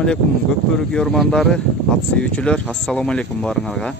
Assalamu alaikum Gökbörük yormandары, ат сүйүүчүлөр, assalamu alaikum барыңарга.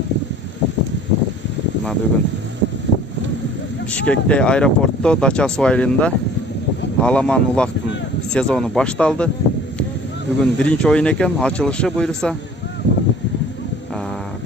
Мына бүгүн Бишкекте аэропортто Дача суу айылында Аламан улактын сезону башталды. Бүгүн биринчи оюн экен, ачылышы буйруса.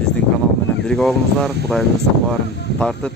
Биздин канал менен бирге болуңуздар. Кудай буйруса баарын тартып,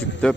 жүктөп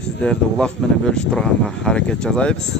сиздерди улак менен бөлүшүп турганга аракет жасайбыз.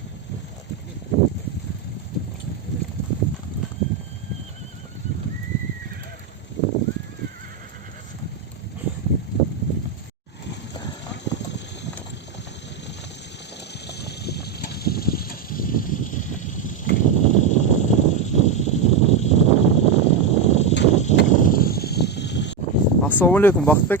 Assalamu alaikum Бактыбек.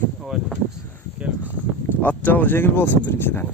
Ат жабы жеңил болсун биринчиден.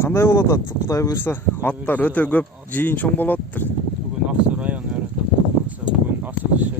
Кандай болот ат? Кудай буйрса, аттар өтө көп, жыйын чоң болоттур. Бүгүн Аксу району өтөт. Бүгүн ачылышы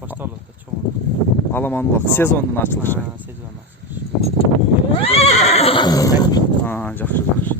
башталат чоң. Аламан улак сезондун ачылышы. Сезон ачылышы. Жакшы, жакшы.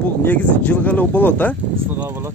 Бул негизи жылга эле болот, Жылга болот,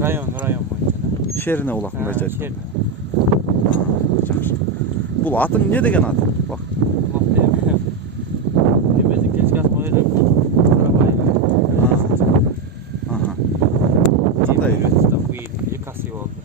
район боюнча. Шерине улакында жайт. Шер. Жакшы. Бул атың эмне деген ат? Бак. Эмеди кечке коюлуп. Кандай? Экаси болду.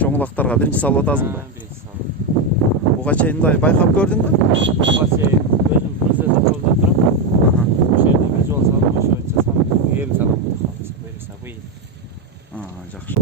Чоң улактарга биринчи салып атасыңбы? Биринчи салып. Буга чейин мындай байкап көрдүңбү? Буга чейин өзүм Кыргызстанда жолдо туруп. Жакшы.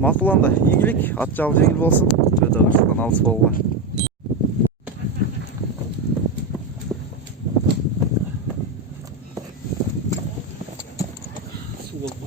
Макул анда, ийгилик, ат жабы жеңил болсун. Өтө кырсыктан алыс болгула. Суу болду.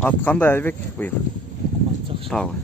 Ат кандай Айбек быйыл? Ат жакшы. Табы.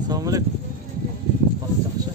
Assalamu alaikum. Ат жакшы.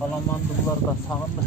Аламандылар да сагынды.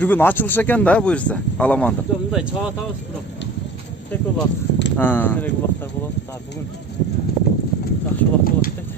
Бүгүн ачылыш экен да буйрса, Аламанды. Мындай чаба атабыз бирок. Тек улак. Керек улактар болот. Бүгүн жакшы улак болот дейт.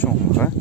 Чоң улак,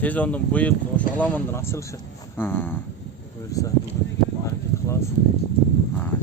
сезондун быйыл ошо Аламандын ачылышы. Буйрса бүгүн аракет кылабыз.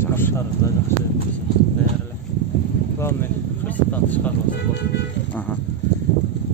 Жакшы. Да жакшы. Баары эле. Главный кырсыктан тышкарыбыз болот.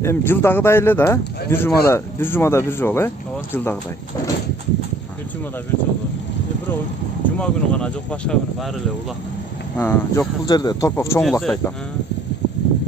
Эми жылдагыдай эле да, бир жумада бир жолу, жылдагыдай. Бир жумада бир жолу. Бирок жума күнү гана жок, башка күнү баары эле улак. Жок, бул жерде торпок чоң улакты айтам.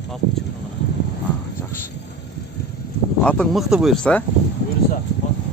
6 күнү гана. Жакшы. Атың мыкты буйрса, Буйрса,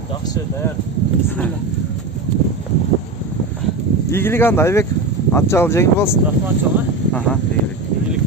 жакшы, даяр. ийгилик анда Айбек, ат жабы жеңил болсун. Рахмат чоң, Ийгилик. ийгилик.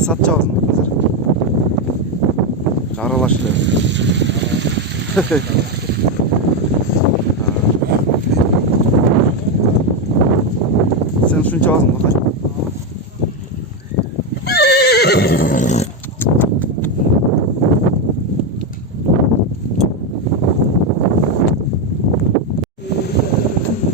Kay satacağız mı hazır? Aralashlar. Sen shuncha ozmi kay?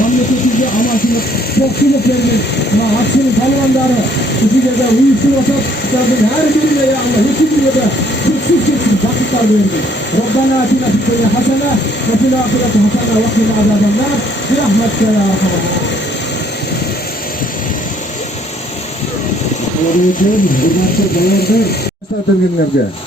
Memleketimizde amaçlı çokçuluk vermek, aksini Talibanları bu gecede uyuşturuyorsa tutardım her birine ya Allah iki birine kırksız vakitler verdi. Rabbana atina fid dunya hasene ve fil ahireti hasene ve qina azabannar bi rahmetike ya Allah.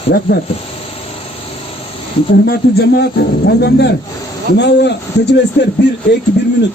Rahmet. Hürmetli cemaat, palvanlar, buna tecrübesiler bir minut.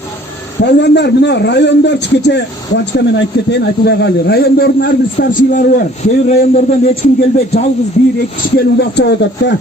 Palvanlar buna rayonlar çıkıca, başkamen ayıp keteyim, ayıpıla kaldı. Rayonların her bir starşileri var. Köyün rayonlardan hiç kim gelmeyip, çalgız bir, iki kişi gelin uzakça odatta.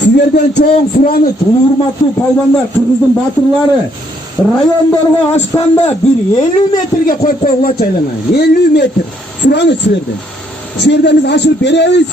Sizlerden çoğun suranı, hürmetli palvanlar, Kırgız'ın batırları, rayonlarga aşkanda bir 50 metrege koyup koyula çaylanayın. 50 metre. Suranı sizlerden. Şehirdemiz aşırıp veririz.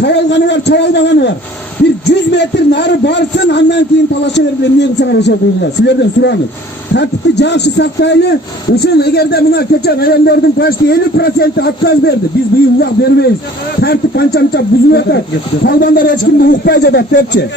Çavalganı var, çavalmaganı var. Bir 100 metre narı barsın, ondan keyin talaşa verip emniyet kılsana boşa koydular. Sizlerden suranız. Tartipti жақсы сақтайлы. Uşun egerde buna keçen rayonlardan kaçtı 50% atkaz verdi. Biz bu yıllar vermeyiz. Tartip pança buzup atar. Kalbanlar hiç kimde uqpay jatat depçi.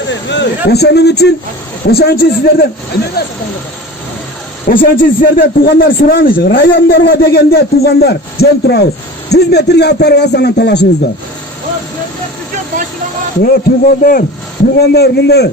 Oşanın için sizlerden tuğanlar suranız. Rayonlarga degende tuğanlar jön turabız. 100 metrege atarıp alsanan talaşınızda. Tuğanlar bunday.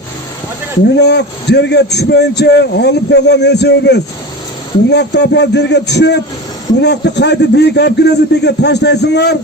Ulak жерге түшпейінше алып қойған есеу емес. Улақты апарып жерге түшет, улақты қайтып биік алып келесің, биікке таштайсыңдар.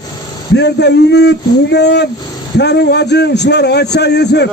Берде үміт, уман, кәрім, ажым, шулар айтса есеп.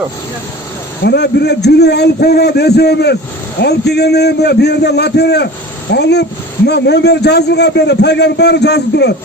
Ана бірде жүлі алып қойған есеу емес. Алып келгеннен кейін берде лотерея алып, мына номер жазылған берде, пайғамбар бәрі жазылып тұрады.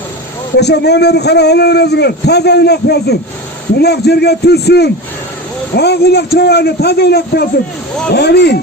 Ошо номерді қара ала бересіңдер. Таза улақ болсын. Улақ жерге түссін. Ağ ulak çavayla taze ulak olsun. Amin.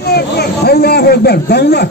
Allahu Ekber. Damla.